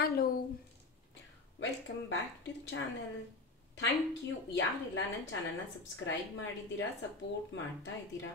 Hello, welcome back to the channel. Thank you ಯಾರೆಲ್ಲ ನನ್ನ ಚಾನಲ್ನ ಸಬ್ಸ್ಕ್ರೈಬ್ ಮಾಡಿದ್ದೀರಾ, ಸಪೋರ್ಟ್ ಮಾಡ್ತಾ ಇದ್ದೀರಾ.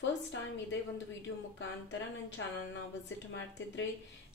ಫಸ್ಟ್ ಟೈಮ್ ಇದೇ ಒಂದು ವಿಡಿಯೋ ಮುಖಾಂತರ ನನ್ನ ಚಾನಲ್ನ ವಿಸಿಟ್ ಮಾಡ್ತಿದ್ರೆ,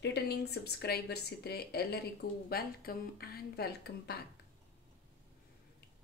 ರಿಟರ್ನಿಂಗ್ ಸಬ್ಸ್ಕ್ರೈಬರ್ಸ್ ಇದ್ದರೆ ಎಲ್ಲರಿಗೂ ವೆಲ್ಕಮ್ ಆ್ಯಂಡ್ ವೆಲ್ಕಮ್ ಬ್ಯಾಕ್.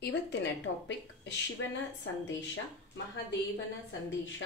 ಇವತ್ತಿನ ಟಾಪಿಕ್ ಶಿವನ ಸಂದೇಶ, ಮಹಾದೇವನ ಸಂದೇಶ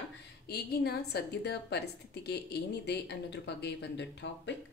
ಈಗಿನ ಸದ್ಯದ ಪರಿಸ್ಥಿತಿಗೆ ಏನಿದೆ ಅನ್ನೋದ್ರ ಬಗ್ಗೆ ಒಂದು ಟಾಪಿಕ್.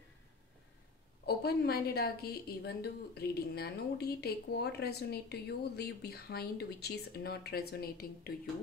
ಓಪನ್ ಮೈಂಡೆಡ್ ಆಗಿ ಈ ಒಂದು ರೀಡಿಂಗ್ನ ನೋಡಿ, take what resonate to you, leave behind which is not resonating to you.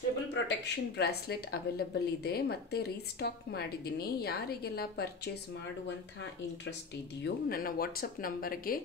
Triple protection bracelet available ಇದೆ, ಮತ್ತೆ ರೀಸ್ಟಾಕ್ ಮಾಡಿದ್ದೀನಿ. ಯಾರಿಗೆಲ್ಲ ಪರ್ಚೇಸ್ ಮಾಡುವಂತಹ ಇಂಟ್ರೆಸ್ಟ್ ಇದೆಯೋ ನನ್ನ ವಾಟ್ಸಪ್ ನಂಬರ್ಗೆ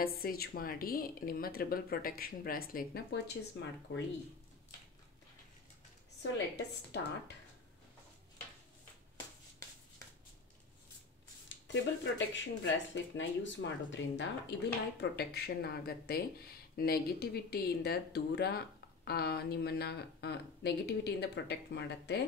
ಮೆಸೇಜ್ ಮಾಡಿ ನಿಮ್ಮ ಟ್ರಿಬಲ್ ಪ್ರೊಟೆಕ್ಷನ್ ಬ್ರಾಸ್ಲೆಟ್ನ ಪರ್ಚೇಸ್ ಮಾಡ್ಕೊಳ್ಳಿ. So let us start. Triple protection ಬ್ರಾಸ್ಲೆಟ್ನ ಯೂಸ್ ಮಾಡೋದ್ರಿಂದ ಇವಿಲ್ ಐ ಪ್ರೊಟೆಕ್ಷನ್ ಆಗುತ್ತೆ. ನೆಗೆಟಿವಿಟಿಯಿಂದ ದೂರ ನಿಮ್ಮನ್ನು ನೆಗೆಟಿವಿಟಿಯಿಂದ ಪ್ರೊಟೆಕ್ಟ್ ಮಾಡುತ್ತೆ.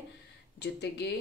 ಜೊತೆಗೆ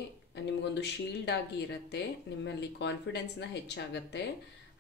ನಿಮಗೊಂದು ಶೀಲ್ಡ್ ಆಗಿ ಇರುತ್ತೆ, ನಿಮ್ಮಲ್ಲಿ ಕಾನ್ಫಿಡೆನ್ಸ್ನ ಹೆಚ್ಚಾಗುತ್ತೆ.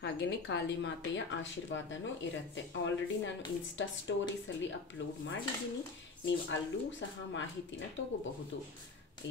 ಹಾಗೆಯೇ ಕಾಳಿ ಮಾತೆಯ ಆಶೀರ್ವಾದನೂ ಇರುತ್ತೆ. ಆಲ್ರೆಡಿ ನಾನು ಇನ್ಸ್ಟಾ ಸ್ಟೋರೀಸಲ್ಲಿ ಅಪ್ಲೋಡ್ ಮಾಡಿದ್ದೀನಿ, ನೀವು ಅಲ್ಲೂ ಸಹ ಮಾಹಿತಿನ ತಗೋಬಹುದು.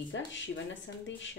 ಈಗ ಶಿವನ ಸಂದೇಶ.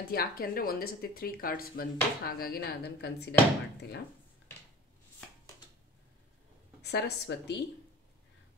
ಅದು ಯಾಕೆ ಅಂದರೆ ಒಂದೇ ಸತಿ 3 ಕಾರ್ಡ್ಸ್ ಬಂತು, ಹಾಗಾಗಿ ನಾನು ಅದನ್ನು ಕನ್ಸಿಡರ್ ಮಾಡ್ತಿಲ್ಲ.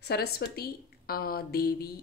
ಸರಸ್ವತಿ ದೇವಿ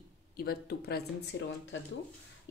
ಇವತ್ತು ಪ್ರೆಸೆನ್ಸ್ ಇರುವಂಥದ್ದು.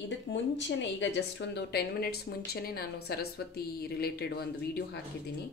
ಇದಕ್ಕೆ ಮುಂಚೆನೇ, ಈಗ ಜಸ್ಟ್ ಒಂದು 10 ಮಿನಿಟ್ಸ್ ಮುಂಚೆನೇ ನಾನು ಸರಸ್ವತಿ ರಿಲೇಟೆಡ್ ಒಂದು ವಿಡಿಯೋ ಹಾಕಿದ್ದೀನಿ.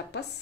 ತಪಸ್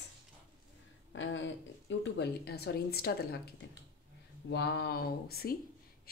ಯೂಟ್ಯೂಬಲ್ಲಿ ಇನ್ಸ್ಟಾದಲ್ಲಿ ಹಾಕಿದ್ದೇನೆ. ವಾವ್,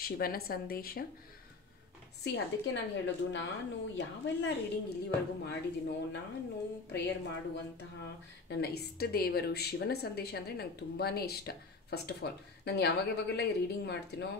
ಶಿವನ ಸಂದೇಶ. ಅದಕ್ಕೆ ನಾನು ಹೇಳೋದು, ನಾನು ಯಾವೆಲ್ಲ ರೀಡಿಂಗ್ ಇಲ್ಲಿವರೆಗೂ ಮಾಡಿದ್ದೀನೋ, ನಾನು ಪ್ರೇಯರ್ ಮಾಡುವಂತಹ ನನ್ನ ಇಷ್ಟ ದೇವರು ಶಿವನ ಸಂದೇಶ ಅಂದರೆ ನಂಗೆ ತುಂಬಾ ಇಷ್ಟ. ಫಸ್ಟ್ ಆಫ್ ಆಲ್ ನಾನು ಯಾವಾಗೆಲ್ಲ ಈ ರೀಡಿಂಗ್ ಮಾಡ್ತೀನೋ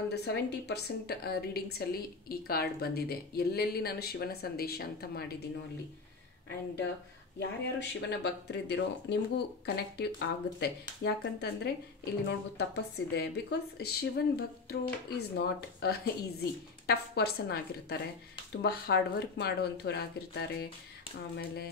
ಒಂದು 70% ರೀಡಿಂಗ್ಸಲ್ಲಿ ಈ ಕಾರ್ಡ್ ಬಂದಿದೆ. ಎಲ್ಲೆಲ್ಲಿ ನಾನು ಶಿವನ ಸಂದೇಶ ಅಂತ ಮಾಡಿದ್ದೀನೋ ಅಲ್ಲಿ. ಆ್ಯಂಡ್ ಯಾರ್ಯಾರು ಶಿವನ ಭಕ್ತರಿದ್ದೀರೋ ನಿಮಗೂ ಕನೆಕ್ಟಿವ್ ಆಗುತ್ತೆ. ಯಾಕಂತಂದರೆ ಇಲ್ಲಿ ನೋಡ್ಬೋದು ತಪಸ್ಸಿದೆ. ಬಿಕಾಸ್ ಶಿವನ್ ಭಕ್ತರು is not easy, tough person ಆಗಿರ್ತಾರೆ, ತುಂಬ ಹಾರ್ಡ್ ವರ್ಕ್ ಮಾಡೋವಂಥವ್ರು ಆಗಿರ್ತಾರೆ, ಆಮೇಲೆ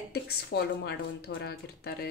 ಎಥಿಕ್ಸ್ ಫಾಲೋ ಮಾಡೋವಂಥವ್ರು ಆಗಿರ್ತಾರೆ,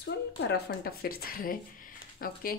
ಸ್ವಲ್ಪ ರಫ್ ಆ್ಯಂಡ್ ಟಫ್ ಇರ್ತಾರೆ. ಓಕೆ,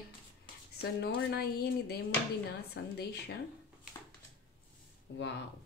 ಸೊ ನೋಡೋಣ ಏನಿದೆ ಮುಂದಿನ ಸಂದೇಶ. ವಾವ್,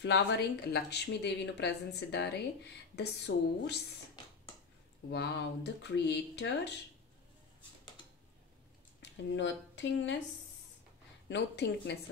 ಫ್ಲವರಿಂಗ್ ಲಕ್ಷ್ಮೀ ದೇವಿನೂ ಪ್ರೆಸೆನ್ಸ್ ಇದ್ದಾರೆ. The source, wow, the creator, nothingness,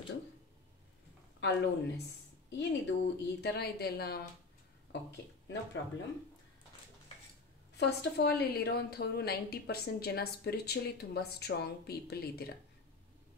ಅದು ಅಲೋನ್ನೆಸ್. ಏನಿದು ಈ ಥರ ಇದೆಲ್ಲ? Okay, no problem. First of all ಇಲ್ಲಿರೋವಂಥವ್ರು 90% ಜನ ಸ್ಪಿರಿಚುಲಿ ತುಂಬ ಸ್ಟ್ರಾಂಗ್ ಪೀಪಲ್ ಇದ್ದೀರ.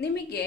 ನಿಮಗೆ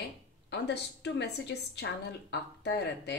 ಒಂದಷ್ಟು ಮೆಸೇಜಸ್ ಚಾನಲ್ ಆಗ್ತಾ ಇರತ್ತೆ.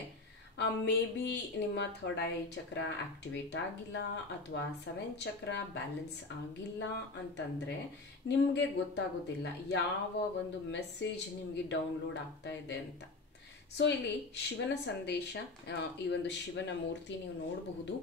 ಮೇ ಬಿ ನಿಮ್ಮ 3rd ಐ ಚಕ್ರ ಆಕ್ಟಿವೇಟ್ ಆಗಿಲ್ಲ, ಅಥವಾ 7th ಚಕ್ರ ಬ್ಯಾಲೆನ್ಸ್ ಆಗಿಲ್ಲ ಅಂತಂದರೆ ನಿಮಗೆ ಗೊತ್ತಾಗೋದಿಲ್ಲ ಯಾವ ಒಂದು ಮೆಸೇಜ್ ನಿಮಗೆ ಡೌನ್ಲೋಡ್ ಆಗ್ತಾ ಇದೆ ಅಂತ. ಸೊ ಇಲ್ಲಿ ಶಿವನ ಸಂದೇಶ, ಈ ಒಂದು ಶಿವನ ಮೂರ್ತಿ ನೀವು ನೋಡಬಹುದು,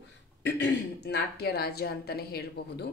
ನಾಟ್ಯ ರಾಜ ಅಂತಲೇ ಹೇಳಬಹುದು.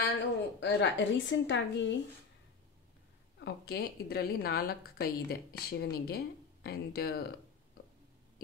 ನಾನು ರೀಸೆಂಟಾಗಿ ಓಕೆ, ಇದರಲ್ಲಿ 4 ಕೈ ಇದೆ ಶಿವನಿಗೆ, ಆ್ಯಂಡ್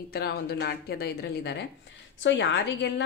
ಈ ಥರ ಒಂದು ನಾಟ್ಯದ ಇದರಲ್ಲಿದ್ದಾರೆ. ಸೊ ಯಾರಿಗೆಲ್ಲ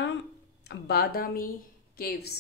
ಬಾದಾಮಿ ಕೇವ್ಸ್,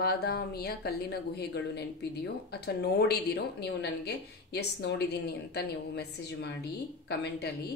ಬಾದಾಮಿಯ ಕಲ್ಲಿನ ಗುಹೆಗಳು ನೆನಪಿದೆಯೋ ಅಥವಾ ನೋಡಿದಿರೋ, ನೀವು ನನಗೆ ಎಸ್ ನೋಡಿದ್ದೀನಿ ಅಂತ ನೀವು ಮೆಸೇಜ್ ಮಾಡಿ ಕಮೆಂಟಲ್ಲಿ.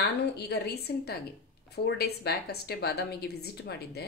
ನಾನು ಈಗ ರೀಸೆಂಟಾಗಿ 4 ಡೇಸ್ ಬ್ಯಾಕ್ ಅಷ್ಟೇ ಬಾದಾಮಿಗೆ ವಿಸಿಟ್ ಮಾಡಿದ್ದೆ.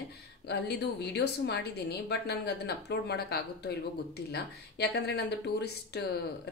ಅಲ್ಲಿದು ವೀಡಿಯೋಸು ಮಾಡಿದ್ದೀನಿ, ಬಟ್ ನನಗೆ ಅದನ್ನು ಅಪ್ಲೋಡ್ ಮಾಡೋಕ್ಕಾಗುತ್ತೋ ಇಲ್ವೋ ಗೊತ್ತಿಲ್ಲ. ಯಾಕಂದರೆ ನಂದು ಟೂರಿಸ್ಟ್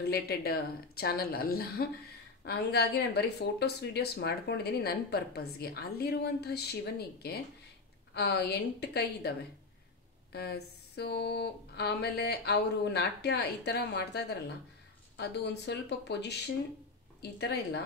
ರಿಲೇಟೆಡ್ ಚಾನಲ್ ಅಲ್ಲ, ಹಂಗಾಗಿ ನಾನು ಬರೀ ಫೋಟೋಸ್ ವೀಡಿಯೋಸ್ ಮಾಡ್ಕೊಂಡಿದ್ದೀನಿ ನನ್ನ ಪರ್ಪಸ್ಗೆ. ಅಲ್ಲಿರುವಂತಹ ಶಿವನಿಗೆ 8 ಕೈ ಇದ್ದಾವೆ. ಸೊ ಆಮೇಲೆ ಅವರು ನಾಟ್ಯ ಈ ಥರ ಮಾಡ್ತಾ ಇದ್ದಾರಲ್ಲ, ಅದು ಒಂದು ಸ್ವಲ್ಪ ಪೊಸಿಷನ್ ಈ ಥರ ಇಲ್ಲ,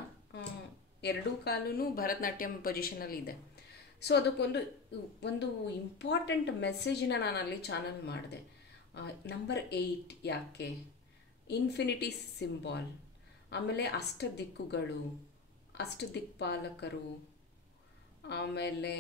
2 ಕಾಲೂ ಭರತನಾಟ್ಯಂ ಪೊಸಿಷನಲ್ಲಿ ಇದೆ. ಸೊ ಅದಕ್ಕೊಂದು ಇಂಪಾರ್ಟೆಂಟ್ ಮೆಸೇಜನ್ನ ನಾನು ಅಲ್ಲಿ ಚಾನಲ್ ಮಾಡಿದೆ. ನಂಬರ್ 8 ಯಾಕೆ, ಇನ್ಫಿನಿಟಿ ಸಿಂಬಾಲ್, ಆಮೇಲೆ ಅಷ್ಟದಿಕ್ಕುಗಳು, ಅಷ್ಟದಿಕ್ಪಾಲಕರು, ಆಮೇಲೆ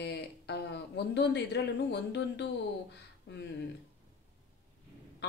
ಒಂದೊಂದು ಇದರಲ್ಲೂ ಒಂದೊಂದು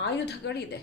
ಆಯುಧಗಳಿದೆ.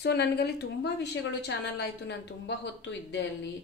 ಸೊ ನನಗಲ್ಲಿ ತುಂಬ ವಿಷಯಗಳು ಚಾನಲ್ ಆಯಿತು, ನಾನು ತುಂಬ ಹೊತ್ತು ಇದ್ದೆ ಅಲ್ಲಿ.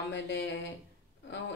ಆಮೇಲೆ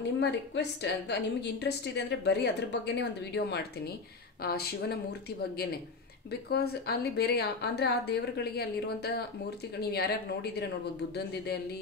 ನಿಮ್ಮ ರಿಕ್ವೆಸ್ಟ್ ಅಂತ ನಿಮಗೆ ಇಂಟ್ರೆಸ್ಟ್ ಇದೆ ಅಂದರೆ ಬರೀ ಅದ್ರ ಬಗ್ಗೆನೇ ಒಂದು ವಿಡಿಯೋ ಮಾಡ್ತೀನಿ, ಶಿವನ ಮೂರ್ತಿ ಬಗ್ಗೆನೇ. ಬಿಕಾಸ್ ಅಲ್ಲಿ ಬೇರೆ ಅಂದರೆ ಆ ದೇವರುಗಳಿಗೆ ಅಲ್ಲಿರುವಂಥ ಮೂರ್ತಿಗಳು ನೀವು ಯಾರ್ಯಾರು ನೋಡಿದ್ದೀರ ನೋಡ್ಬೋದು. ಬುದ್ಧಂದಿದೆ, ಅಲ್ಲಿ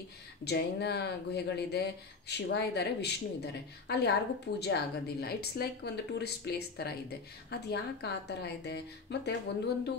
ಜೈನ ಗುಹೆಗಳಿದೆ, ಶಿವ ಇದ್ದಾರೆ, ವಿಷ್ಣು ಇದ್ದಾರೆ. ಅಲ್ಲಿ ಯಾರಿಗೂ ಪೂಜೆ ಆಗೋದಿಲ್ಲ. ಇಟ್ಸ್ ಲೈಕ್ ಒಂದು ಟೂರಿಸ್ಟ್ ಪ್ಲೇಸ್ ಥರ ಇದೆ. ಅದು ಯಾಕೆ ಆ ಥರ ಇದೆ? ಮತ್ತು ಒಂದೊಂದು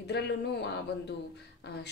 ಇದರಲ್ಲೂ ಆ ಒಂದು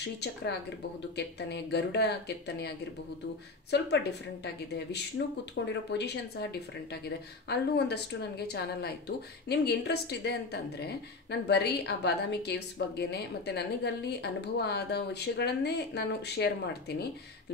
ಶ್ರೀಚಕ್ರ ಆಗಿರಬಹುದು ಕೆತ್ತನೆ, ಗರುಡ ಕೆತ್ತನೆ ಆಗಿರಬಹುದು, ಸ್ವಲ್ಪ ಡಿಫ್ರೆಂಟ್ ಆಗಿದೆ. ವಿಷ್ಣು ಕೂತ್ಕೊಂಡಿರೋ ಪೊಸಿಷನ್ ಸಹ ಡಿಫ್ರೆಂಟ್ ಆಗಿದೆ. ಅಲ್ಲೂ ಒಂದಷ್ಟು ನನಗೆ ಚಾನಲ್ ಆಯಿತು. ನಿಮ್ಗೆ ಇಂಟ್ರೆಸ್ಟ್ ಇದೆ ಅಂತಂದರೆ ನಾನು ಬರೀ ಆ ಬಾದಾಮಿ ಕೇವ್ಸ್ ಬಗ್ಗೆನೇ ಮತ್ತು ನನಗಲ್ಲಿ ಅನುಭವ ಆದ ವಿಷಯಗಳನ್ನೇ ನಾನು ಶೇರ್ ಮಾಡ್ತೀನಿ.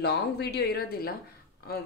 ಲಾಂಗ್ ವಿಡಿಯೋ ಇರೋದಿಲ್ಲ,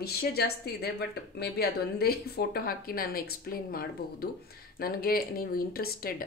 ವಿಷಯ ಜಾಸ್ತಿ ಇದೆ. ಬಟ್ ಮೇ ಬಿ ಅದೊಂದೇ ಫೋಟೋ ಹಾಕಿ ನಾನು ಎಕ್ಸ್ಪ್ಲೇನ್ ಮಾಡಬಹುದು. ನನಗೆ ನೀವು ಇಂಟ್ರೆಸ್ಟೆಡ್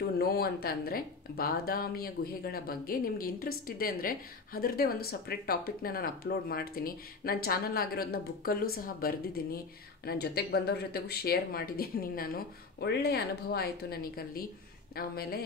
ಟು ನೋ ಅಂತ ಅಂದರೆ ಬಾದಾಮಿಯ ಗುಹೆಗಳ ಬಗ್ಗೆ ನಿಮಗೆ ಇಂಟ್ರೆಸ್ಟ್ ಇದೆ ಅಂದರೆ ಅದರದ್ದೇ ಒಂದು ಸಪ್ರೇಟ್ ಟಾಪಿಕ್ನ ನಾನು ಅಪ್ಲೋಡ್ ಮಾಡ್ತೀನಿ. ನಾನು ಚಾನಲ್ ಆಗಿರೋದನ್ನ ಬುಕ್ಕಲ್ಲೂ ಸಹ ಬರೆದಿದ್ದೀನಿ, ನನ್ನ ಜೊತೆಗೆ ಬಂದವ್ರ ಜೊತೆಗೂ ಶೇರ್ ಮಾಡಿದ್ದೀನಿ. ನಾನು ಒಳ್ಳೆಯ ಅನುಭವ ಆಯಿತು ನನಗಲ್ಲಿ. ಆಮೇಲೆ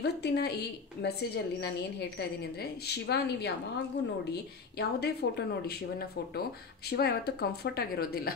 ಇವತ್ತಿನ ಈ ಮೆಸೇಜಲ್ಲಿ ನಾನು ಏನು ಹೇಳ್ತಾ ಇದ್ದೀನಿ ಅಂದರೆ, ಶಿವ ನೀವು ಯಾವಾಗೂ ನೋಡಿ, ಯಾವುದೇ ಫೋಟೋ ನೋಡಿ, ಶಿವನ ಫೋಟೋ, ಶಿವ ಯಾವತ್ತೂ ಕಂಫರ್ಟ್ ಆಗಿರೋದಿಲ್ಲ.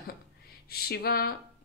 ಶಿವ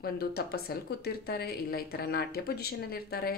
ಒಂದು ತಪಸ್ಸಲ್ಲಿ ಕೂತಿರ್ತಾರೆ, ಇಲ್ಲ ಈ ಥರ ನಾಟ್ಯ ಪೊಸಿಷನಲ್ಲಿ ಇರ್ತಾರೆ,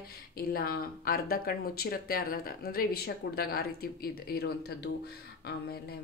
ಇಲ್ಲ ಅರ್ಧ ಕಣ್ಣು ಮುಚ್ಚಿರುತ್ತೆ, ಅರ್ಧ ಅಂದರೆ ವಿಷ ಕುಡ್ದಾಗ ಆ ರೀತಿ ಇರುವಂಥದ್ದು. ಆಮೇಲೆ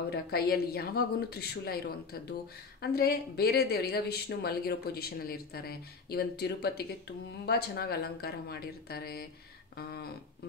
ಅವರ ಕೈಯಲ್ಲಿ ಯಾವಾಗೂ ತ್ರಿಶೂಲ ಇರುವಂಥದ್ದು. ಅಂದರೆ ಬೇರೆ ದೇವರಿಗೆ ವಿಷ್ಣು ಮಲಗಿರೋ ಪೊಸಿಷನಲ್ಲಿ ಇರ್ತಾರೆ. ಇವನ್ ತಿರುಪತಿಗೆ ತುಂಬ ಚೆನ್ನಾಗಿ ಅಲಂಕಾರ ಮಾಡಿರ್ತಾರೆ.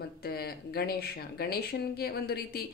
ಮತ್ತು ಗಣೇಶನಿಗೆ ಒಂದು ರೀತಿ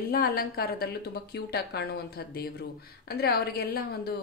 ಎಲ್ಲ ಅಲಂಕಾರದಲ್ಲೂ ತುಂಬ ಕ್ಯೂಟಾಗಿ ಕಾಣುವಂಥದ್ದು ದೇವರು. ಅಂದರೆ ಅವರಿಗೆಲ್ಲ ಒಂದು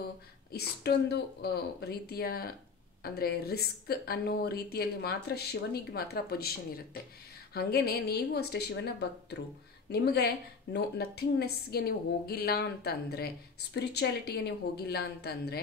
ಇಷ್ಟೊಂದು ರೀತಿಯ ಅಂದರೆ ರಿಸ್ಕ್ ಅನ್ನೋ ರೀತಿಯಲ್ಲಿ ಮಾತ್ರ ಶಿವನಿಗೆ ಮಾತ್ರ ಪೊಸಿಷನ್ ಇರುತ್ತೆ. ಹಾಗೇನೆ ನೀವು ಅಷ್ಟೇ ಶಿವನ ಭಕ್ತರು. ನಿಮಗೆ ನಥಿಂಗ್ನೆಸ್ಗೆ ನೀವು ಹೋಗಿಲ್ಲ ಅಂತಂದರೆ, ಸ್ಪಿರಿಚುಯಾಲಿಟಿಗೆ ನೀವು ಹೋಗಿಲ್ಲ ಅಂತಂದರೆ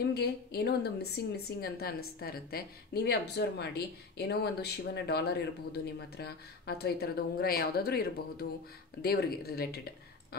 ನಿಮಗೆ ಏನೋ ಒಂದು ಮಿಸ್ಸಿಂಗ್ ಅಂತ ಅನ್ನಿಸ್ತಾ ಇರುತ್ತೆ. ನೀವೇ ಅಬ್ಸರ್ವ್ ಮಾಡಿ, ಏನೋ ಒಂದು ಶಿವನ ಡಾಲರ್ ಇರಬಹುದು ನಿಮ್ಮ ಹತ್ರ, ಅಥವಾ ಈ ಥರದ ಉಂಗುರ ಯಾವುದಾದ್ರೂ ಇರಬಹುದು ದೇವರಿಗೆ ರಿಲೇಟೆಡ್.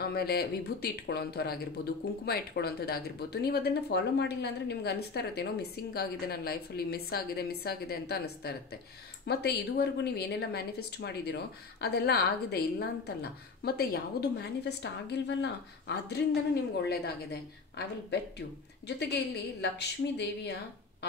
ಆಮೇಲೆ ವಿಭೂತಿ ಇಟ್ಕೊಳ್ಳೋವಂಥವ್ರಾಗಿರ್ಬೋದು, ಕುಂಕುಮ ಇಟ್ಕೊಳ್ಳೋವಂಥದ್ದಾಗಿರ್ಬೋದು. ನೀವು ಅದನ್ನು ಫಾಲೋ ಮಾಡಿಲ್ಲ ಅಂದರೆ ನಿಮ್ಗೆ ಅನಿಸ್ತಾ ಇರುತ್ತೆ ಏನೋ ಮಿಸ್ಸಿಂಗ್ ಆಗಿದೆ, ನನ್ನ ಲೈಫಲ್ಲಿ ಮಿಸ್ ಆಗಿದೆ ಅಂತ ಅನಿಸ್ತಾ ಇರುತ್ತೆ. ಮತ್ತು ಇದುವರೆಗೂ ನೀವು ಏನೆಲ್ಲ ಮ್ಯಾನಿಫೆಸ್ಟ್ ಮಾಡಿದ್ದೀರೋ ಅದೆಲ್ಲ ಆಗಿದೆ, ಇಲ್ಲ ಅಂತಲ್ಲ. ಮತ್ತು ಯಾವುದು ಮ್ಯಾನಿಫೆಸ್ಟ್ ಆಗಿಲ್ವಲ್ಲ ಅದರಿಂದನೂ ನಿಮ್ಗೆ ಒಳ್ಳೆಯದಾಗಿದೆ. I will bet you. ಜೊತೆಗೆ ಇಲ್ಲಿ ಲಕ್ಷ್ಮೀ ದೇವಿಯ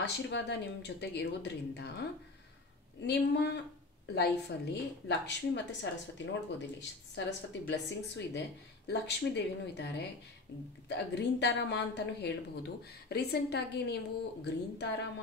ಆಶೀರ್ವಾದ ನಿಮ್ಮ ಜೊತೆಗೆ ಇರೋದ್ರಿಂದ ನಿಮ್ಮ ಲೈಫಲ್ಲಿ ಲಕ್ಷ್ಮಿ ಮತ್ತು ಸರಸ್ವತಿ ನೋಡ್ಬೋದು. ಇಲ್ಲಿ ಸರಸ್ವತಿ ಬ್ಲೆಸ್ಸಿಂಗ್ಸು ಇದೆ, ಲಕ್ಷ್ಮೀ ದೇವಿನೂ ಇದ್ದಾರೆ. ಗ್ರೀನ್ ತಾರಾಮ ಅಂತಲೂ ಹೇಳಬಹುದು. ರೀಸೆಂಟಾಗಿ ನೀವು ಗ್ರೀನ್ ತಾರಾಮ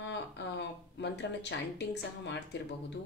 ಮಂತ್ರನ ಚಾಂಟಿಂಗ್ ಸಹ ಮಾಡ್ತಿರಬಹುದು,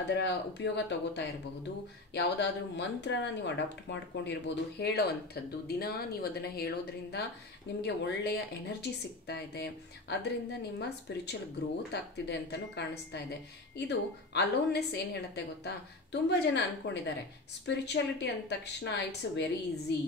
ಅದರ ಉಪಯೋಗ ತಗೋತಾ ಇರಬಹುದು. ಯಾವುದಾದ್ರೂ ಮಂತ್ರನ ನೀವು ಅಡಾಪ್ಟ್ ಮಾಡ್ಕೊಂಡಿರ್ಬೋದು, ಹೇಳೋ ಅಂಥದ್ದು. ದಿನ ನೀವು ಅದನ್ನು ಹೇಳೋದ್ರಿಂದ ನಿಮಗೆ ಒಳ್ಳೆಯ ಎನರ್ಜಿ ಸಿಗ್ತಾ ಇದೆ, ಅದರಿಂದ ನಿಮ್ಮ ಸ್ಪಿರಿಚುವಲ್ ಗ್ರೋತ್ ಆಗ್ತಿದೆ ಅಂತಲೂ ಕಾಣಿಸ್ತಾ ಇದೆ. ಇದು ಅಲೋನ್ನೆಸ್ ಏನು ಹೇಳುತ್ತೆ ಗೊತ್ತಾ? ತುಂಬ ಜನ ಅಂದ್ಕೊಂಡಿದ್ದಾರೆ ಸ್ಪಿರಿಚುಯಾಲಿಟಿ ಅಂದ ತಕ್ಷಣ ಇಟ್ಸ್ ವೆರಿ ಈಸಿ.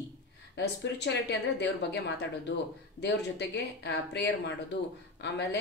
ಸ್ಪಿರಿಚುಯಾಲಿಟಿ ಅಂದರೆ ದೇವ್ರ ಬಗ್ಗೆ ಮಾತಾಡೋದು, ದೇವ್ರ ಜೊತೆಗೆ ಪ್ರೇಯರ್ ಮಾಡೋದು, ಆಮೇಲೆ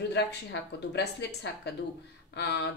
ರುದ್ರಾಕ್ಷಿ ಹಾಕೋದು, ಬ್ರೆಸ್ಲೆಟ್ಸ್ ಹಾಕೋದು,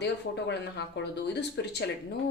ದೇವ್ರ ಫೋಟೋಗಳನ್ನು ಹಾಕೊಳ್ಳೋದು, ಇದು ಸ್ಪಿರಿಚುಯಾಲಿಟಿ. ನೋ,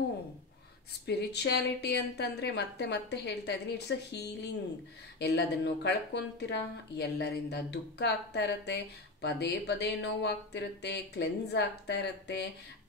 ಸ್ಪಿರಿಚುಯಾಲಿಟಿ ಅಂತಂದರೆ ಮತ್ತೆ ಹೇಳ್ತಾ ಇದ್ದೀನಿ, ಇಟ್ಸ್ ಅ ಹೀಲಿಂಗ್. ಎಲ್ಲದನ್ನು ಕಳ್ಕೊತೀರಾ, ಎಲ್ಲರಿಂದ ದುಃಖ ಆಗ್ತಾ ಇರತ್ತೆ, ಪದೇ ನೋವಾಗ್ತಿರುತ್ತೆ, ಕ್ಲೆನ್ಸ್ ಆಗ್ತಾ ಇರತ್ತೆ,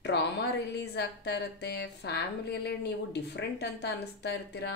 ಟ್ರಾಮಾ ರಿಲೀಸ್ ಆಗ್ತಾ ಇರುತ್ತೆ, ಫ್ಯಾಮಿಲಿಯಲ್ಲೇ ನೀವು ಡಿಫ್ರೆಂಟ್ ಅಂತ ಅನ್ನಿಸ್ತಾ ಇರ್ತೀರ,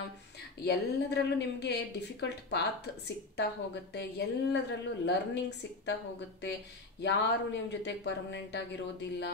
ಎಲ್ಲದರಲ್ಲೂ ನಿಮಗೆ ಡಿಫಿಕಲ್ಟ್ ಪಾತ್ ಸಿಗ್ತಾ ಹೋಗುತ್ತೆ, ಎಲ್ಲದರಲ್ಲೂ ಲರ್ನಿಂಗ್ ಸಿಗ್ತಾ ಹೋಗುತ್ತೆ. ಯಾರು ನಿಮ್ಮ ಜೊತೆಗೆ ಪರ್ಮನೆಂಟ್ ಆಗಿರೋದಿಲ್ಲ,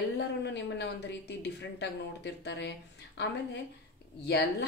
ಎಲ್ಲರೂ ನಿಮ್ಮನ್ನು ಒಂದು ರೀತಿ ಡಿಫ್ರೆಂಟಾಗಿ ನೋಡ್ತಿರ್ತಾರೆ. ಆಮೇಲೆ ಎಲ್ಲ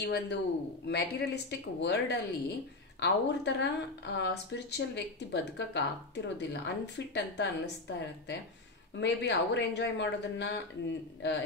ಈ ಒಂದು ಮ್ಯಾಟೀರಿಯಲಿಸ್ಟಿಕ್ ವರ್ಲ್ಡಲ್ಲಿ ಅವ್ರ ಥರ ಸ್ಪಿರಿಚುವಲ್ ವ್ಯಕ್ತಿ ಬದುಕಕ್ಕೆ ಆಗ್ತಿರೋದಿಲ್ಲ, ಅನ್ಫಿಟ್ ಅಂತ ಅನ್ನಿಸ್ತಾ ಇರುತ್ತೆ. ಮೇ ಬಿ ಅವ್ರು ಎಂಜಾಯ್ ಮಾಡೋದನ್ನು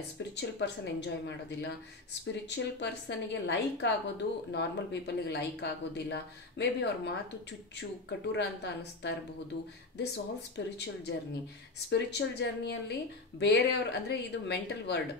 ಸ್ಪಿರಿಚುವಲ್ ಪರ್ಸನ್ ಎಂಜಾಯ್ ಮಾಡೋದಿಲ್ಲ. ಸ್ಪಿರಿಚುವಲ್ ಪರ್ಸನಿಗೆ ಲೈಕ್ ಆಗೋದು ನಾರ್ಮಲ್ ಪೀಪಲಿಗೆ ಲೈಕ್ ಆಗೋದಿಲ್ಲ. ಮೇ ಬಿ ಅವ್ರ ಮಾತು ಚುಚ್ಚು ಕಟುರ ಅಂತ ಅನ್ನಿಸ್ತಾ ಇರಬಹುದು. This all spiritual journey. Spiritual ಜರ್ನಿಯಲ್ಲಿ ಬೇರೆಯವ್ರು ಅಂದರೆ ಇದು ಮೆಂಟಲ್ ವರ್ಡ್,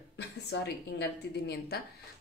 ಸಾರಿ ಹಿಂಗಂತಿದ್ದೀನಿ ಅಂತ,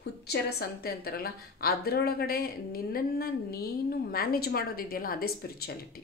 ಹುಚ್ಚರ ಸಂತೆ ಅಂತಾರಲ್ಲ, ಅದರೊಳಗಡೆ ನಿನ್ನನ್ನು ನೀನು ಮ್ಯಾನೇಜ್ ಮಾಡೋದಿದೆಯಲ್ಲ, ಅದೇ ಸ್ಪಿರಿಚುಯಾಲಿಟಿ.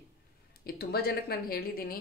ಇದು ತುಂಬ ಜನಕ್ಕೆ ನಾನು ಹೇಳಿದ್ದೀನಿ.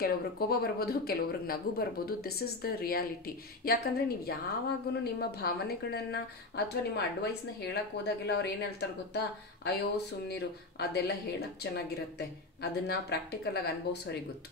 ಕೆಲವೊಬ್ರಿಗೆ ಕೋಪ ಬರ್ಬೋದು, ಕೆಲವೊಬ್ರಿಗೆ ನಗು ಬರ್ಬೋದು. This is the reality. ಯಾಕಂದರೆ ನೀವು ಯಾವಾಗೂ ನಿಮ್ಮ ಭಾವನೆಗಳನ್ನು ಅಥವಾ ನಿಮ್ಮ ಅಡ್ವೈಸ್ನ ಹೇಳಕ್ಕೆ ಹೋದಾಗೆಲ್ಲ ಅವ್ರು ಏನು ಹೇಳ್ತಾರೆ ಗೊತ್ತಾ, ಅಯ್ಯೋ ಸುಮ್ಮನಿರು, ಅದೆಲ್ಲ ಹೇಳಕ್ಕೆ ಚೆನ್ನಾಗಿರುತ್ತೆ, ಅದನ್ನು ಪ್ರಾಕ್ಟಿಕಲಾಗಿ ಅನುಭವಿಸೋರಿಗೆ ಗೊತ್ತು.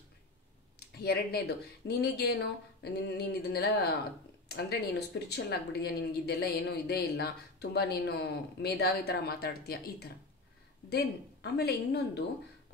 ಎರಡನೇದು, ನಿನಗೇನು, ನೀನು ಇದನ್ನೆಲ್ಲ ಅಂದರೆ ನೀನು ಸ್ಪಿರಿಚುವಲ್ ಆಗಿಬಿಟ್ಟಿದ್ಯಾ, ನಿನಗೆ ಇದೆಲ್ಲ ಏನೂ ಇದೇ ಇಲ್ಲ, ತುಂಬ ನೀನು ಮೇಧಾವಿ ಥರ ಮಾತಾಡ್ತೀಯ, ಈ ಥರ. ದೆನ್ ಆಮೇಲೆ ಇನ್ನೊಂದು,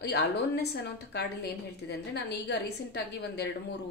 ಈ ಅಲೋನ್ನೆಸ್ ಅನ್ನೋಂಥ ಕಾರ್ಡಲ್ಲಿ ಏನು ಹೇಳ್ತಿದೆ ಅಂದರೆ, ನಾನು ಈಗ ರೀಸೆಂಟಾಗಿ ಒಂದು 2-3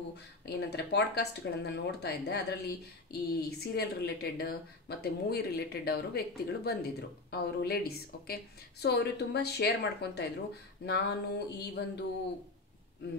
ಏನಂತಾರೆ ಪಾಡ್ಕಾಸ್ಟ್ಗಳನ್ನು ನೋಡ್ತಾ ಇದ್ದೆ. ಅದರಲ್ಲಿ ಈ ಸೀರಿಯಲ್ ರಿಲೇಟೆಡ್ ಮತ್ತು ಮೂವಿ ರಿಲೇಟೆಡ್ ವ್ಯಕ್ತಿಗಳು ಬಂದಿದ್ದರು, ಅವರು ಲೇಡೀಸ್. ಓಕೆ, ಸೊ ಅವರು ತುಂಬ ಶೇರ್ ಮಾಡ್ಕೊತಾ ಇದ್ರು. ನಾನು ಈ ಒಂದು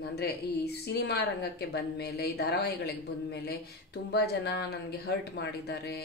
ಅಂದರೆ ಈ ಸಿನಿಮಾ ರಂಗಕ್ಕೆ ಬಂದ ಮೇಲೆ, ಈ ಧಾರಾವಾಹಿಗಳಿಗೆ ಬಂದ ಮೇಲೆ ತುಂಬ ಜನ ನನಗೆ ಹರ್ಟ್ ಮಾಡಿದ್ದಾರೆ,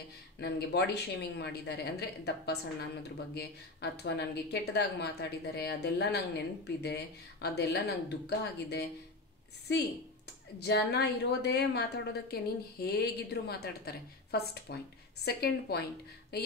ನನಗೆ ಬಾಡಿ ಶೇಮಿಂಗ್ ಮಾಡಿದ್ದಾರೆ, ಅಂದರೆ ದಪ್ಪ ಸಣ್ಣ ಅನ್ನೋದ್ರ ಬಗ್ಗೆ, ಅಥವಾ ನನಗೆ ಕೆಟ್ಟದಾಗಿ ಮಾತಾಡಿದ್ದಾರೆ, ಅದೆಲ್ಲ ನಂಗೆ ನೆನಪಿದೆ, ಅದೆಲ್ಲ ನಂಗೆ ದುಃಖ ಆಗಿದೆ. ಜನ ಇರೋದೇ ಮಾತಾಡೋದಕ್ಕೆ, ನೀನು ಹೇಗಿದ್ರೂ ಮಾತಾಡ್ತಾರೆ, ಫಸ್ಟ್ ಪಾಯಿಂಟ್. ಸೆಕೆಂಡ್ ಪಾಯಿಂಟ್,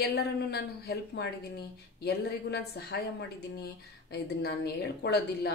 ಎಲ್ಲರನ್ನು ನಾನು ಹೆಲ್ಪ್ ಮಾಡಿದ್ದೀನಿ, ಎಲ್ಲರಿಗೂ ನಾನು ಸಹಾಯ ಮಾಡಿದ್ದೀನಿ, ಇದನ್ನು ನಾನು ಹೇಳ್ಕೊಳ್ಳೋದಿಲ್ಲ,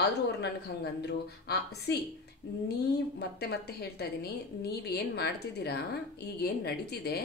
ಆದರೂ ಅವ್ರು ನನಗೆ ಹಂಗಂದರು. ಮತ್ತೆ ಮತ್ತೆ ಹೇಳ್ತಾ ಇದ್ದೀನಿ, ನೀವೇನು ಮಾಡ್ತಿದ್ದೀರಾ, ಈಗೇನು ನಡೀತಿದೆ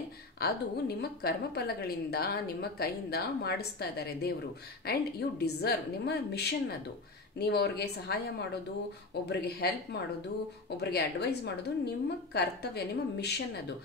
ಅದು ನಿಮ್ಮ ಕರ್ಮಫಲಗಳಿಂದ, ನಿಮ್ಮ ಕೈಯಿಂದ ಮಾಡಿಸ್ತಾ ಇದ್ದಾರೆ ದೇವರು. ಆ್ಯಂಡ್ ಯು ಡಿಸರ್ವ್, ನಿಮ್ಮ ಮಿಷನ್ ಅದು. ನೀವು ಅವ್ರಿಗೆ ಸಹಾಯ ಮಾಡೋದು, ಒಬ್ಬರಿಗೆ ಹೆಲ್ಪ್ ಮಾಡೋದು, ಒಬ್ಬರಿಗೆ ಅಡ್ವೈಸ್ ಮಾಡೋದು ನಿಮ್ಮ ಕರ್ತವ್ಯ, ನಿಮ್ಮ ಮಿಷನ್ ಅದು.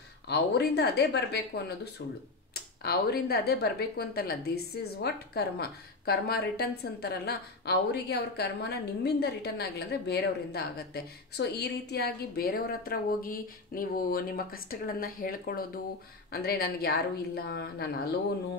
ಅವರಿಂದ ಅದೇ ಬರಬೇಕು ಅನ್ನೋದು ಸುಳ್ಳು. ಅವರಿಂದ ಅದೇ ಬರಬೇಕು ಅಂತಲ್ಲ. ದಿಸ್ ಈಸ್ ವಾಟ್ ಕರ್ಮ ರಿಟರ್ನ್ಸ್ ಅಂತಾರಲ್ಲ, ಅವರಿಗೆ ಅವ್ರ ಕರ್ಮನ ನಿಮ್ಮಿಂದ ರಿಟರ್ನ್ ಆಗಿಲ್ಲ ಅಂದರೆ ಬೇರೆಯವರಿಂದ ಆಗತ್ತೆ. ಸೊ ಈ ರೀತಿಯಾಗಿ ಬೇರೆಯವ್ರ ಹತ್ರ ಹೋಗಿ ನೀವು ನಿಮ್ಮ ಕಷ್ಟಗಳನ್ನು ಹೇಳ್ಕೊಳ್ಳೋದು, ಅಂದರೆ ನನಗೆ ಯಾರೂ ಇಲ್ಲ, ನಾನು ಅಲೋನು,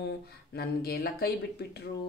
ನನಗೆಲ್ಲ ಕೈ ಬಿಟ್ಬಿಟ್ರು,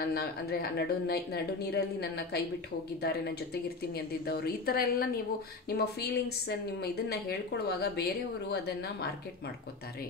ನನ್ನ ಅಂದರೆ ನಡು ನೀರಲ್ಲಿ ನನ್ನ ಕೈ ಬಿಟ್ಟು ಹೋಗಿದ್ದಾರೆ, ನನ್ನ ಜೊತೆಗಿರ್ತೀನಿ ಅಂದಿದ್ದವರು, ಈ ಥರ ಎಲ್ಲ ನೀವು ನಿಮ್ಮ ಫೀಲಿಂಗ್ಸ್, ನಿಮ್ಮ ಇದನ್ನು ಹೇಳ್ಕೊಳ್ಳುವಾಗ ಬೇರೆಯವರು ಅದನ್ನು ಮಾರ್ಕೆಟ್ ಮಾಡ್ಕೋತಾರೆ,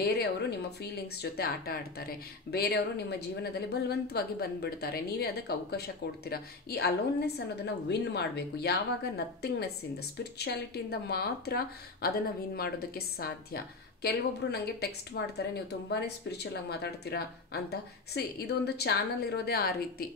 ಬೇರೆಯವರು ನಿಮ್ಮ ಫೀಲಿಂಗ್ಸ್ ಜೊತೆ ಆಟ ಆಡ್ತಾರೆ, ಬೇರೆಯವರು ನಿಮ್ಮ ಜೀವನದಲ್ಲಿ ಬಲವಂತವಾಗಿ ಬಂದ್ಬಿಡ್ತಾರೆ, ನೀವೇ ಅದಕ್ಕೆ ಅವಕಾಶ ಕೊಡ್ತೀರಾ. ಈ ಅಲೋನ್ನೆಸ್ ಅನ್ನೋದನ್ನು ವಿನ್ ಮಾಡಬೇಕು. ಯಾವಾಗ ನಥಿಂಗ್ನೆಸ್ಸಿಂದ, ಸ್ಪಿರಿಚುಯಾಲಿಟಿಯಿಂದ ಮಾತ್ರ ಅದನ್ನು ವಿನ್ ಮಾಡೋದಕ್ಕೆ ಸಾಧ್ಯ. ಕೆಲವೊಬ್ರು ನನಗೆ ಟೆಕ್ಸ್ಟ್ ಮಾಡ್ತಾರೆ, ನೀವು ತುಂಬಾ ಸ್ಪಿರಿಚುವಲ್ ಆಗಿ ಮಾತಾಡ್ತೀರಾ ಅಂತ. ಇದೊಂದು ಚಾನಲ್ ಇರೋದೇ ಆ ರೀತಿ,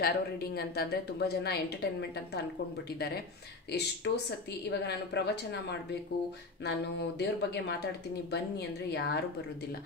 ಟ್ಯಾರೋ ರೀಡಿಂಗ್ ಅಂತ ಅಂದರೆ ತುಂಬ ಜನ ಎಂಟರ್ಟೈನ್ಮೆಂಟ್ ಅಂತ ಅಂದ್ಕೊಂಡ್ಬಿಟ್ಟಿದ್ದಾರೆ. ಎಷ್ಟೋ ಸತಿ ಇವಾಗ ನಾನು ಪ್ರವಚನ ಮಾಡಬೇಕು, ನಾನು ದೇವ್ರ ಬಗ್ಗೆ ಮಾತಾಡ್ತೀನಿ ಬನ್ನಿ ಅಂದರೆ ಯಾರೂ ಬರೋದಿಲ್ಲ.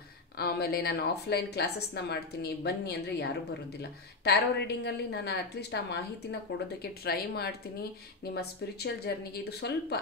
ಆಮೇಲೆ ನಾನು ಆಫ್ಲೈನ್ ಕ್ಲಾಸಸ್ನ ಮಾಡ್ತೀನಿ ಬನ್ನಿ ಅಂದರೆ ಯಾರೂ ಬರೋದಿಲ್ಲ. ಟ್ಯಾರೋ ರೀಡಿಂಗಲ್ಲಿ ನಾನು ಅಟ್ಲೀಸ್ಟ್ ಆ ಮಾಹಿತಿನ ಕೊಡೋದಕ್ಕೆ ಟ್ರೈ ಮಾಡ್ತೀನಿ. ನಿಮ್ಮ ಸ್ಪಿರಿಚುವಲ್ ಜರ್ನಿಗೆ ಇದು ಸ್ವಲ್ಪ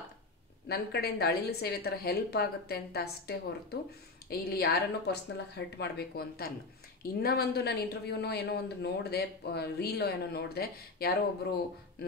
ನನ್ನ ಕಡೆಯಿಂದ ಅಳಿಲು ಸೇವೆ ಥರ ಹೆಲ್ಪ್ ಆಗುತ್ತೆ ಅಂತ ಅಷ್ಟೇ ಹೊರತು ಇಲ್ಲಿ ಯಾರನ್ನೋ ಪರ್ಸ್ನಲಾಗಿ ಹರ್ಟ್ ಮಾಡಬೇಕು ಅಂತ ಅಲ್ಲ. ಇನ್ನೂ ಒಂದು ನಾನು ಇಂಟರ್ವ್ಯೂನೋ ಏನೋ ಒಂದು ನೋಡಿದೆ, ರೀಲೋ ಏನೋ ನೋಡಿದೆ, ಯಾರೋ ಒಬ್ಬರು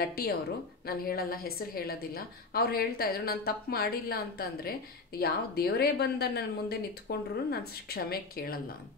ನಟಿಯವರು, ನಾನು ಹೇಳಲ್ಲ, ಹೆಸರು ಹೇಳೋದಿಲ್ಲ, ಅವ್ರು ಹೇಳ್ತಾ ಇದ್ರು, ನಾನು ತಪ್ಪು ಮಾಡಿಲ್ಲ ಅಂತಂದರೆ ಯಾವ ದೇವರೇ ಬಂದ ನನ್ನ ಮುಂದೆ ನಿಂತ್ಕೊಂಡ್ರು ನಾನು ಕ್ಷಮೆ ಕೇಳಲ್ಲ ಅಂತ.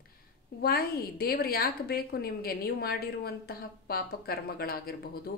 ವೈ? ದೇವರು ಯಾಕೆ ಬೇಕು ನಿಮಗೆ? ನೀವು ಮಾಡಿರುವಂತಹ ಪಾಪ ಕರ್ಮಗಳಾಗಿರಬಹುದು,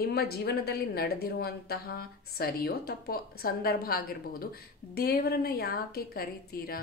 ನಿಮ್ಮ ಜೀವನದಲ್ಲಿ ನಡೆದಿರುವಂತಹ ಸರಿಯೋ ತಪ್ಪೋ ಸಂದರ್ಭ ಆಗಿರಬಹುದು, ದೇವರನ್ನ ಯಾಕೆ ಕರಿತೀರಾ?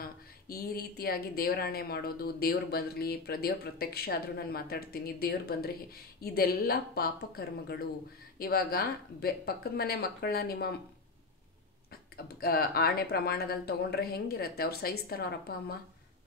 ಈ ರೀತಿಯಾಗಿ ದೇವರಾಣೆ ಮಾಡೋದು, ದೇವ್ರು ಬರಲಿ, ದೇವ್ರ ಪ್ರತ್ಯಕ್ಷ ಆದರೂ ನಾನು ಮಾತಾಡ್ತೀನಿ, ದೇವ್ರು ಬಂದರೆ, ಇದೆಲ್ಲ ಪಾಪ ಕರ್ಮಗಳು. ಇವಾಗ ಪಕ್ಕದ ಮನೆ ಮಕ್ಕಳನ್ನ ನಿಮ್ಮ ಆಣೆ ಪ್ರಮಾಣದಲ್ಲಿ ತೊಗೊಂಡ್ರೆ ಹೆಂಗಿರುತ್ತೆ? ಅವ್ರು ಸಹಿಸ್ತಾರ ಅವ್ರ ಅಪ್ಪ ಅಮ್ಮ?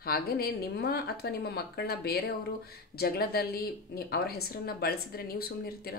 ಹಾಗೆಯೇ ನಿಮ್ಮ ಅಥವಾ ನಿಮ್ಮ ಮಕ್ಕಳನ್ನ ಬೇರೆಯವರು ಜಗಳದಲ್ಲಿ ಅವರ ಹೆಸರನ್ನು ಬಳಸಿದ್ರೆ ನೀವು ಸುಮ್ಮನಿರ್ತೀರ?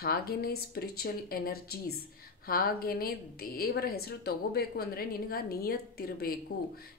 ಹಾಗೆಯೇ ಸ್ಪಿರಿಚುವಲ್ ಎನರ್ಜೀಸ್, ಹಾಗೆಯೇ ದೇವರ ಹೆಸರು ತಗೋಬೇಕು ಅಂದರೆ ನಿನಗೆ ನಿಯತ್ತಿರಬೇಕು.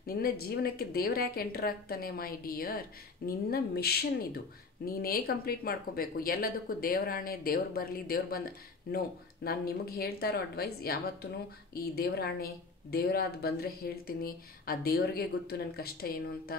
ನಿನ್ನ ಜೀವನಕ್ಕೆ ದೇವ್ರು ಯಾಕೆ ಎಂಟರ್ ಆಗ್ತಾನೆ ಮೈ ಡಿಯರ್? ನಿನ್ನ ಮಿಷನ್ ಇದು, ನೀನೇ ಕಂಪ್ಲೀಟ್ ಮಾಡ್ಕೋಬೇಕು. ಎಲ್ಲದಕ್ಕೂ ದೇವರಾಣೆ, ದೇವ್ರು ಬರಲಿ, ದೇವ್ರು ಬಂದ, ನೋ. ನಾನು ನಿಮಗೆ ಹೇಳ್ತಾ ಇರೋ ಅಡ್ವೈಸ್ ಯಾವತ್ತೂ ಈ ದೇವರಾಣೆ, ದೇವರಾದ ಬಂದರೆ ಹೇಳ್ತೀನಿ, ಆ ದೇವ್ರಿಗೆ ಗೊತ್ತು ನನ್ನ ಕಷ್ಟ ಏನು ಅಂತ,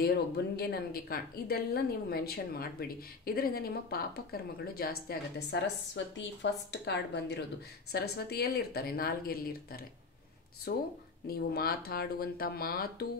ದೇವರೊಬ್ಬನಿಗೆ ನನಗೆ ಇದೆಲ್ಲ ನೀವು ಮೆನ್ಷನ್ ಮಾಡಬೇಡಿ. ಇದರಿಂದ ನಿಮ್ಮ ಪಾಪ ಕರ್ಮಗಳು ಜಾಸ್ತಿ ಆಗುತ್ತೆ. ಸರಸ್ವತಿ ಫಸ್ಟ್ ಕಾರ್ಡ್ ಬಂದಿರೋದು, ಸರಸ್ವತಿ ಎಲ್ಲಿರ್ತಾರೆ? ನಾಲ್ಗೆಯಲ್ಲಿರ್ತಾರೆ. ಸೊ ನೀವು ಮಾತಾಡುವಂಥ ಮಾತು,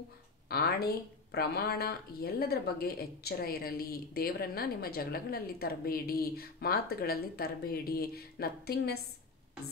ಆಣೆ, ಪ್ರಮಾಣ ಎಲ್ಲದರ ಬಗ್ಗೆ ಎಚ್ಚರ ಇರಲಿ. ದೇವರನ್ನ ನಿಮ್ಮ ಜಗಳಗಳಲ್ಲಿ ತರಬೇಡಿ, ಮಾತುಗಳಲ್ಲಿ ತರಬೇಡಿ. ನಥಿಂಗ್ನೆಸ್,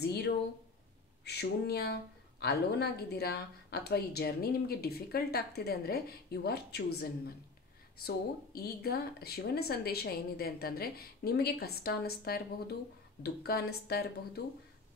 ಝೀರೋ, ಶೂನ್ಯ, ಅಲೋನ್ ಆಗಿದ್ದೀರಾ, ಅಥವಾ ಈ ಜರ್ನಿ ನಿಮಗೆ ಡಿಫಿಕಲ್ಟ್ ಆಗ್ತಿದೆ ಅಂದರೆ you are chosen one. So ಈಗ ಶಿವನ ಸಂದೇಶ ಏನಿದೆ ಅಂತಂದರೆ, ನಿಮಗೆ ಕಷ್ಟ ಅನ್ನಿಸ್ತಾ ಇರಬಹುದು, ದುಃಖ ಅನ್ನಿಸ್ತಾ ಇರಬಹುದು,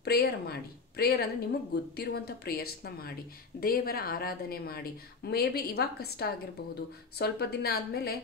ಪ್ರೇಯರ್ ಮಾಡಿ. ಪ್ರೇಯರ್ ಅಂದರೆ ನಿಮಗೆ ಗೊತ್ತಿರುವಂಥ ಪ್ರೇಯರ್ಸ್ನ ಮಾಡಿ, ದೇವರ ಆರಾಧನೆ ಮಾಡಿ. ಮೇ ಬಿ ಇವಾಗ ಕಷ್ಟ ಆಗಿರಬಹುದು, ಸ್ವಲ್ಪ ದಿನ ಆದಮೇಲೆ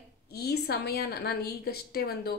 ಈ ಸಮಯ ನಾನು ಈಗಷ್ಟೇ ಒಂದು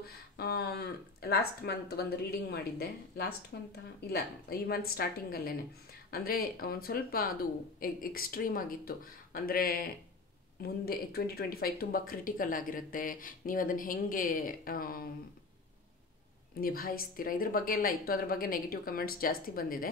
ಲಾಸ್ಟ್ ಮಂತ್ ಒಂದು ರೀಡಿಂಗ್ ಮಾಡಿದ್ದೆ. ಲಾಸ್ಟ್ ಮಂತ್ ಇಲ್ಲ, ಈ ಮಂತ್ ಸ್ಟಾರ್ಟಿಂಗಲ್ಲೇ. ಅಂದರೆ ಒಂದು ಸ್ವಲ್ಪ ಅದು ಎಕ್ಸ್ಟ್ರೀಮ್ ಆಗಿತ್ತು. ಅಂದರೆ ಮುಂದೆ 2025 ತುಂಬ ಕ್ರಿಟಿಕಲ್ ಆಗಿರುತ್ತೆ, ನೀವು ಅದನ್ನು ಹೆಂಗೆ ನಿಭಾಯಿಸ್ತೀರಾ ಇದ್ರ ಬಗ್ಗೆ ಎಲ್ಲ ಇತ್ತು. ಅದ್ರ ಬಗ್ಗೆ ನೆಗೆಟಿವ್ ಕಮೆಂಟ್ಸ್ ಜಾಸ್ತಿ ಬಂದಿದೆ,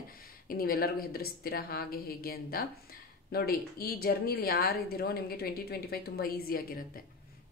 ನೀವೆಲ್ಲರಿಗೂ ಹೆದರಿಸ್ತೀರಾ ಹಾಗೆ ಹೇಗೆ ಅಂತ. ನೋಡಿ, ಈ ಜರ್ನಿಲಿ ಯಾರಿದ್ದೀರೋ ನಿಮಗೆ 2025 ತುಂಬ ಈಸಿಯಾಗಿರುತ್ತೆ.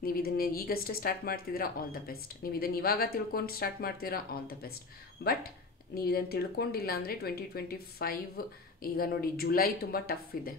ನೀವು ಇದನ್ನು ಈಗಷ್ಟೇ ಸ್ಟಾರ್ಟ್ ಮಾಡ್ತಿದ್ದೀರಾ, ಆಲ್ ದ ಬೆಸ್ಟ್. ನೀವು ಇದನ್ನು ಇವಾಗ ತಿಳ್ಕೊಂಡು ಸ್ಟಾರ್ಟ್ ಮಾಡ್ತೀರಾ, ಆಲ್ ದ ಬೆಸ್ಟ್. ಬಟ್ ನೀವು ಇದನ್ನು ತಿಳ್ಕೊಂಡಿಲ್ಲ ಅಂದರೆ 2025 ಈಗ ನೋಡಿ, ಜುಲೈ ತುಂಬ ಟಫ್ ಇದೆ,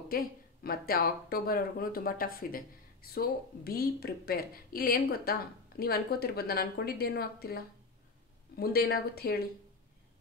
ಓಕೆ, ಮತ್ತು ಅಕ್ಟೋಬರ್ವರೆಗೂ ತುಂಬ ಟಫ್ ಇದೆ. So B prepare. ಇಲ್ಲಿ ಏನು ಗೊತ್ತಾ, ನೀವು ಅನ್ಕೋತಿರ್ಬೋದು ನಾನು ಅನ್ಕೊಂಡಿದ್ದೇನೂ ಆಗ್ತಿಲ್ಲ, ಮುಂದೆ ಏನಾಗುತ್ತೆ ಹೇಳಿ,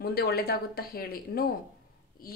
ಮುಂದೆ ಒಳ್ಳೇದಾಗುತ್ತಾ ಹೇಳಿ. ನೋ,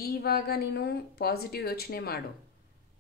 ಇವಾಗ ನೀನು ಪಾಸಿಟಿವ್ ಯೋಚನೆ ಮಾಡು,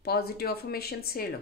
ಪಾಸಿಟಿವ್ ಅಫರ್ಮೇಷನ್ಸ್ ಹೇಳು,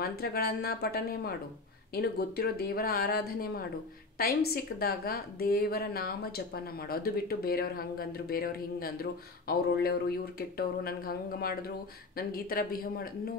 ಮಂತ್ರಗಳನ್ನು ಪಠನೆ ಮಾಡು, ನೀನು ಗೊತ್ತಿರೋ ದೇವರ ಆರಾಧನೆ ಮಾಡು, ಟೈಮ್ ಸಿಕ್ಕಿದಾಗ ದೇವರ ನಾಮ ಜಪನ ಮಾಡು. ಅದು ಬಿಟ್ಟು ಬೇರೆಯವ್ರು ಹಂಗಂದ್ರು, ಬೇರೆಯವ್ರು ಹಿಂಗಂದ್ರು, ಅವ್ರು ಒಳ್ಳೆಯವರು ಇವ್ರು ಕೆಟ್ಟವರು, ನನಗೆ ಹಂಗೆ ಮಾಡಿದ್ರು, ನನಗೆ ಈ ಥರ ಬಿಹೇವ್ ಮಾಡ. ನೋ,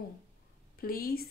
ಪ್ಲೀಸ್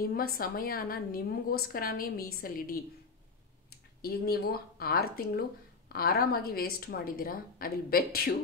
ನಿಮ್ಮ ಸಮಯನ ನಿಮಗೋಸ್ಕರನೇ ಮೀಸಲಿಡಿ. ಈಗ ನೀವು 6 ತಿಂಗಳು ಆರಾಮಾಗಿ ವೇಸ್ಟ್ ಮಾಡಿದ್ದೀರಾ. ಐ ವಿಲ್ ಬೆಟ್ ಯು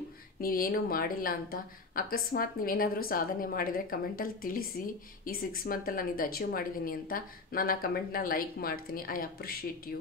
ನೀವೇನೂ ಮಾಡಿಲ್ಲ ಅಂತ. ಅಕಸ್ಮಾತ್ ನೀವೇನಾದರೂ ಸಾಧನೆ ಮಾಡಿದರೆ ಕಮೆಂಟಲ್ಲಿ ತಿಳಿಸಿ, ಈ 6 ಮಂತಲ್ಲಿ ನಾನು ಇದು ಅಚೀವ್ ಮಾಡಿದ್ದೀನಿ ಅಂತ. ನಾನು ಆ ಕಮೆಂಟ್ನ ಲೈಕ್ ಮಾಡ್ತೀನಿ. I appreciate you.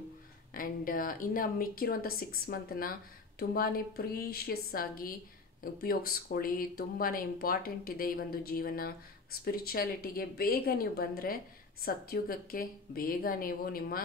ಆ್ಯಂಡ್ ಇನ್ನು ಮಿಕ್ಕಿರುವಂಥ 6 ಮಂತನ್ನ ತುಂಬಾ ಪ್ರೀಷಿಯಸ್ ಆಗಿ ಉಪಯೋಗಿಸ್ಕೊಳ್ಳಿ. ತುಂಬಾ ಇಂಪಾರ್ಟೆಂಟ್ ಇದೆ ಈ ಒಂದು ಜೀವನ. ಸ್ಪಿರಿಚುಯಾಲಿಟಿಗೆ ಬೇಗ ನೀವು ಬಂದರೆ ಸತ್ಯುಗಕ್ಕೆ ಬೇಗ ನೀವು ನಿಮ್ಮ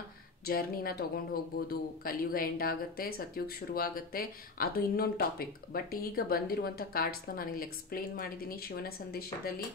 ಜರ್ನಿನ ತೊಗೊಂಡು ಹೋಗ್ಬೋದು. ಕಲಿಯುಗ ಎಂಡ್ ಆಗುತ್ತೆ, ಸತ್ಯುಗ ಶುರುವಾಗುತ್ತೆ, ಅದು ಇನ್ನೊಂದು ಟಾಪಿಕ್. ಬಟ್ ಈಗ ಬಂದಿರುವಂಥ ಕಾರ್ಡ್ಸ್ನ ನಾನು ಇಲ್ಲಿ ಎಕ್ಸ್ಪ್ಲೇನ್ ಮಾಡಿದ್ದೀನಿ ಶಿವನ ಸಂದೇಶದಲ್ಲಿ.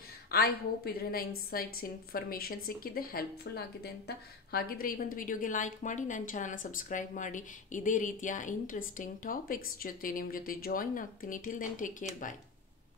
ಐ ಹೋಪ್ ಇದರಿಂದ ಇನ್ಸೈಟ್ಸ್, ಇನ್ಫಾರ್ಮೇಷನ್ ಸಿಕ್ಕಿದೆ, ಹೆಲ್ಪ್ಫುಲ್ ಆಗಿದೆ ಅಂತ. ಹಾಗಿದ್ರೆ ಈ ಒಂದು ವಿಡಿಯೋಗೆ ಲೈಕ್ ಮಾಡಿ, ನನ್ನ ಚಾನಲ್ನ ಸಬ್ಸ್ಕ್ರೈಬ್ ಮಾಡಿ. ಇದೇ ರೀತಿಯ ಇಂಟ್ರೆಸ್ಟಿಂಗ್ ಟಾಪಿಕ್ಸ್ ಜೊತೆ ನಿಮ್ಮ ಜೊತೆ ಜಾಯಿನ್ ಆಗ್ತೀನಿ. ಟಿಲ್ ದೆನ್ ಟೇಕ್ ಕೇರ್, ಬಾಯ್.